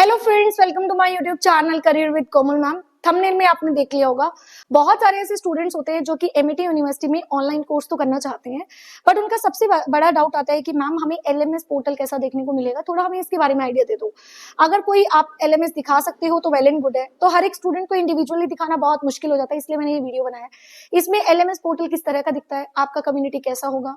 Hello friends, welcome to my YouTube channel career with Komal ma'am. Thumbnail में आपने देख लिया होगा, बहुत सारे ऐसे स्टूडेंट्स होते हैं जो कि एमईटी यूनिवर्सिटी में ऑनलाइन कोर्स तो करना चाहते हैं, बट उनका सबसे बड़ा डाउट आता है कि मैम हमें एलएमएस पोर्टल कैसा देखने को मिलेगा, थोड़ा हमें इसके बारे में आइडिया दे दो। अगर कोई आप एलएमएस दिखा सकते हो तो वेल एंड गुड है, तो हर एक स्टूडेंट को इंडिविजुअली दिखाना बहुत मुश्किल हो जाता है, इसलिए मैंने ये वीडियो बनाया। इसमें एलएमएस पोर्टल किस तरह का दिखता है, आपका कम्युनिटी कैसा होगा,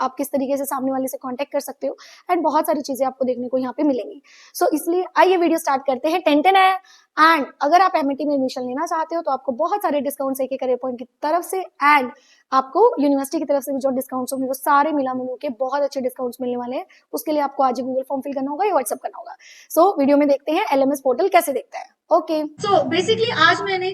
आप किस तरीके से सामने वाले से कॉन्टेक्ट कर सकते हो, एंड बहुत सारी चीजें आपको देखने को यहाँ पे मिलेंगी। सो इसलिए आइए वीडियो स्टार्ट करते हैं। 10 है, एंड अगर आप एमईटी में एडमिशन लेना चाहते हो तो आपको बहुत सारे डिस्काउंट्स एक करियर पॉइंट की तरफ से एंड आपको यूनिवर्सिटी की तरफ से भी जो डिस्काउंट्स होंगे वो सारे मिला मिलू के बहुत अच्छे डिस्काउंट्स मिलने वाले हैं। उसके लिए आपको आज ही गूगल फॉर्म फिल करना होगा या व्हाट्सएप करना होगा। सो वीडियो में देखते हैं एलएमएस पोर्टल कैसे दिखता है। ओके, सो बेसिकली आज मैंने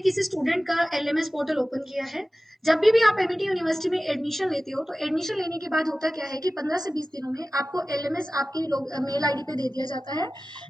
किसी स्टूडेंट का एलएमएस पोर्टल ओपन किया है। जब भी आप एमईटी यूनिवर्सिटी में एडमिशन लेते हो तो एडमिशन लेने के बाद होता क्या है कि 15 से 20 दिनों में आपको एलएमएस आपकी मेल आईडी पे दे दिया जाता है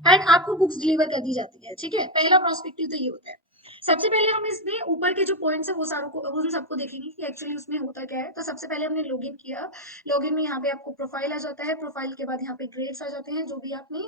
एंड आपको बुक्स डिलीवर कर दी जाती है। ठीक है, पहला प्रोस्पेक्टिव तो ये होता है। सबसे पहले हम इसमें ऊपर के जो पॉइंट्स है वो सारों को उन सबको देखेंगे कि एक्चुअली उसमें होता क्या है। तो सबसे पहले हमने लॉगिन किया। लॉगिन में यहाँ पे आपको प्रोफाइल आ जाता है। प्रोफाइल के बाद यहाँ पे ग्रेड्स आ जाते हैं जो भी आपने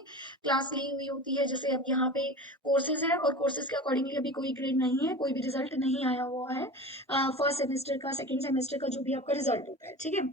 क्लास ली हुई होती है। जैसे अब यहाँ पे कोर्सेज है और कोर्सेज के अकॉर्डिंगली अभी कोई ग्रेड नहीं है, कोई भी रिजल्ट नहीं आया हुआ है। फर्स्ट सेमेस्टर का, सेकंड सेमेस्टर का जो भी आपका रिजल्ट होता है। ठीक है,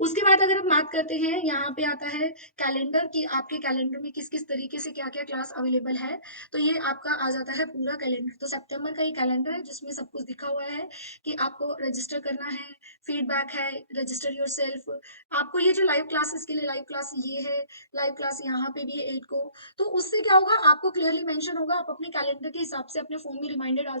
उसके बाद अगर हम बात करते हैं, यहाँ पे आता है कैलेंडर कि आपके कैलेंडर में किस किस तरीके से क्या क्या क्लास अवेलेबल है। तो ये आपका आ जाता है पूरा कैलेंडर। तो सितंबर का ये कैलेंडर है जिसमें सब कुछ दिखा हुआ है कि आपको रजिस्टर करना है, फीडबैक है, रजिस्टर योरसेल्फ। आपको ये जो लाइव क्लासेस के लिए लाइव क्लास ये है, लाइव क्लास यहाँ पे भी है 8 को। तो उससे क्या होगा, आपको क्लियरली मेंशन होगा। आप अपने कैलेंडर के हिसाब से अपने फोन में रिमाइंडर डाल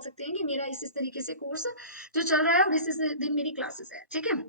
सकते हैं कि मेरा इस तरीके से कोर्स जो चल रहा है और इस दिन मेरी क्लासेस है। ठीक है,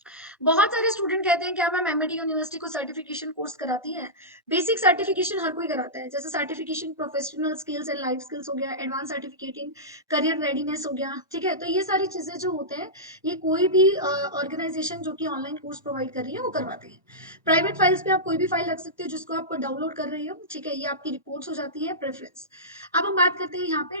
बहुत सारे स्टूडेंट कहते हैं क्या मैम एमईटी यूनिवर्सिटी को सर्टिफिकेशन कोर्स कराती है। बेसिक सर्टिफिकेशन हर कोई कराता है, जैसे certification professional skills and life skills हो गया, advance certificate in career readiness हो गया। ठीक है, तो ये सारी चीजें जो होते हैं ये कोई भी ऑर्गेनाइजेशन जो कि ऑनलाइन कोर्स प्रोवाइड कर रही है वो करवाती है। प्राइवेट फाइल्स पे आप कोई भी फाइल रख सकते हो जिसको आप डाउनलोड कर रही हो। ठीक है, ये आपकी रिपोर्ट्स हो जाती है प्रेफरेंस। अब हम बात करते हैं यहाँ पे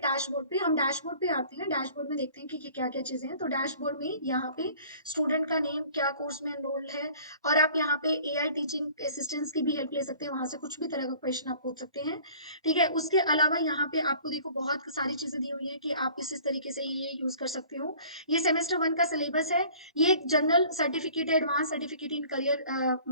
डैशबोर्ड पे। हम डैशबोर्ड पे आते हैं, डैशबोर्ड में देखते हैं कि क्या क्या चीजें हैं। तो डैशबोर्ड में यहाँ पे स्टूडेंट का नेम, क्या कोर्स में एनरोल्ड है, और आप यहाँ पे एआई टीचिंग असिस्टेंट्स की भी हेल्प ले सकते हैं, वहां से कुछ भी तरह का क्वेश्चन आप पूछ सकते हैं। ठीक है, उसके अलावा यहाँ पे आपको देखो बहुत सारी चीजें दी हुई है कि आप इस तरीके से ये यूज कर सकते हो। ये सेमेस्टर 1 का सिलेबस है। ये एक जनरल सर्टिफिकेट है, advance certificate in career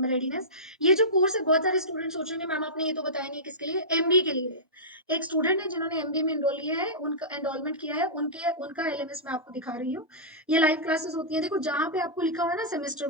readiness. ये जो कोर्स है, बहुत सारे स्टूडेंट सोच रहे हैं मैम आपने ये तो बताया नहीं किसके लिए, एमबी के लिए। एक स्टूडेंट है जिन्होंने एमबी में एनरोल किया है, उनका एनरोलमेंट किया है, उनका एलएमएस में आपको दिखा रही हूँ। ये लाइव क्लासेस होती है। देखो जहां पे आपको लिखा हुआ है ना सेमेस्टर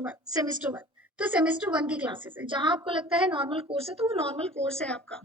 वन, तो सेमेस्टर 1 की क्लासेस है। जहां आपको लगता है नॉर्मल कोर्स है तो वो नॉर्मल कोर्स है आपका।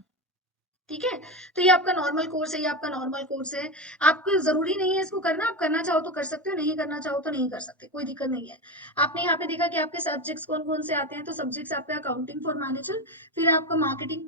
ठीक है, तो ये आपका नॉर्मल कोर्स है, ये आपका नॉर्मल कोर्स है। आपको जरूरी नहीं है इसको करना, आप करना चाहो तो कर सकते हो, नहीं करना चाहो तो नहीं कर सकते, कोई दिक्कत नहीं है। आपने यहाँ पे देखा कि आपके सब्जेक्ट्स कौन कौन से आते हैं। तो सब्जेक्ट्स आपका अकाउंटिंग फॉर मैनेजर, फिर आपका मार्केटिंग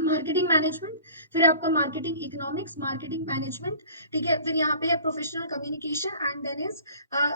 मार्केटिंग मैनेजमेंट, फिर आपका मार्केटिंग इकोनॉमिक्स, मार्केटिंग मैनेजमेंट। ठीक है, फिर यहाँ पे है professional communication and then is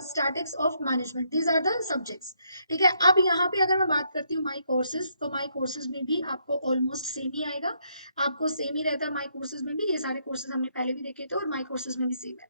statics of management. These are the subjects. ठीक है, अब यहाँ पे अगर मैं बात करती हूँ माई कोर्सेज, तो माई कोर्सेज में भी आपको ऑलमोस्ट सेम ही आएगा। आपको सेम ही रहता है माई कोर्सेज में भी। ये सारे कोर्सेज हमने पहले भी देखे थे और माई कोर्सेज में भी सेम है।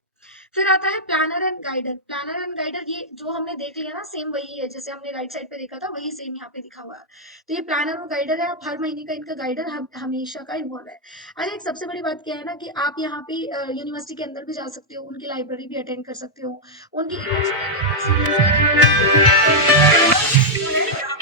फिर आता है planner and guider. Planner and guider ये जो हमने देख लिया ना, सेम वही है जैसे हमने राइट साइड पे देखा था, वही सेम यहाँ पे दिखा हुआ है। तो ये प्लानर और गाइडर है। आप हर महीने का इनका गाइडर हमेशा का इन्वॉल्व है। अरे एक सबसे बड़ी बात क्या है ना कि आप यहाँ पे यूनिवर्सिटी के अंदर भी जा सकते हो, उनकी लाइब्रेरी भी अटेंड कर सकते हो, उनकी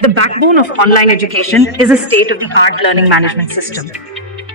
The backbone of online education is a state-of-the-art learning management system.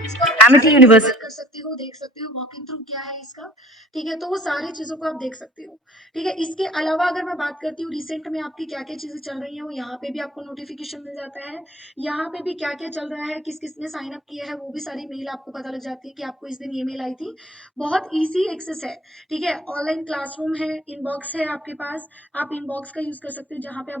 इसको आप Amity एक्सप्लोर University कर सकते हो, देख सकते हो वॉकिंग थ्रू क्या है इसका। ठीक है, तो वो सारी चीजों को आप देख सकते हो। ठीक है, इसके अलावा अगर मैं बात करती हूँ रिसेंट में आपकी क्या क्या चीजें चल रही हैं, वो यहाँ पे भी आपको नोटिफिकेशन मिल जाता है। यहाँ पे भी क्या क्या चल रहा है, किस किस ने साइन अप किया है, वो भी सारी मेल आपको पता लग जाती है कि आपको इस दिन ये मेल आई थी। बहुत ईजी एक्सेस है। ठीक है, ऑनलाइन क्लासरूम है, इनबॉक्स है आपके पास। आप इनबॉक्स का यूज कर सकते हो जहाँ पे आप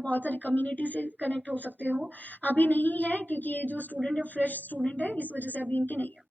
बहुत सारी कम्युनिटी से कनेक्ट हो सकते हो। अभी नहीं है क्योंकि ये जो स्टूडेंट है फ्रेश स्टूडेंट है, इस वजह से अभी इनके नहीं है।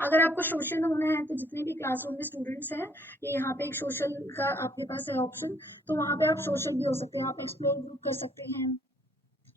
अगर आपको सोशल होना है तो जितने भी क्लासरूम में स्टूडेंट्स हैं, ये यहाँ पे एक सोशल का आपके पास है ऑप्शन। तो वहाँ पे आप सोशल भी हो सकते हैं, आप एक्सप्लोर ग्रुप कर सकते हैं।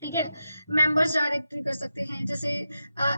ठीक है, मेंबर्स डायरेक्टरी कर सकते हैं। जैसे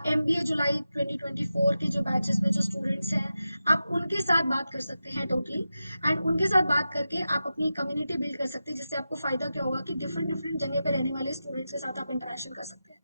एमबीए जुलाई 2024 के जो बैचेस में जो स्टूडेंट्स हैं, आप उनके साथ बात कर सकते हैं टोटली। एंड उनके साथ बात करके आप अपनी कम्युनिटी बिल्ड कर सकते हैं, जिससे आपको फायदा क्या होगा कि डिफरेंट डिफरेंट जगह पर रहने वाले स्टूडेंट्स के साथ आप इंटरेक्शन कर सकते हैं।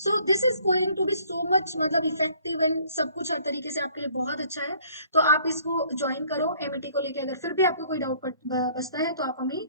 So this is going to be so much मतलब इफेक्टिव एंड सब कुछ एक तरीके से आपके लिए बहुत अच्छा है। तो आप इसको ज्वाइन करो एमईटी को लेकर। अगर फिर भी आपको कोई डाउट बचता है तो आप हमें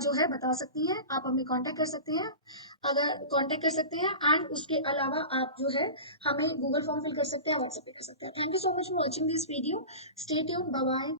जो है बता सकती हैं, आप हमें कांटेक्ट कर सकते हैं, अगर कांटेक्ट कर सकते हैं। एंड उसके अलावा आप जो है हमें गूगल फॉर्म फिल कर सकते हैं, व्हाट्सएप पे कर सकते हैं। Thank you so much for watching this video. Stay tune, bye bye.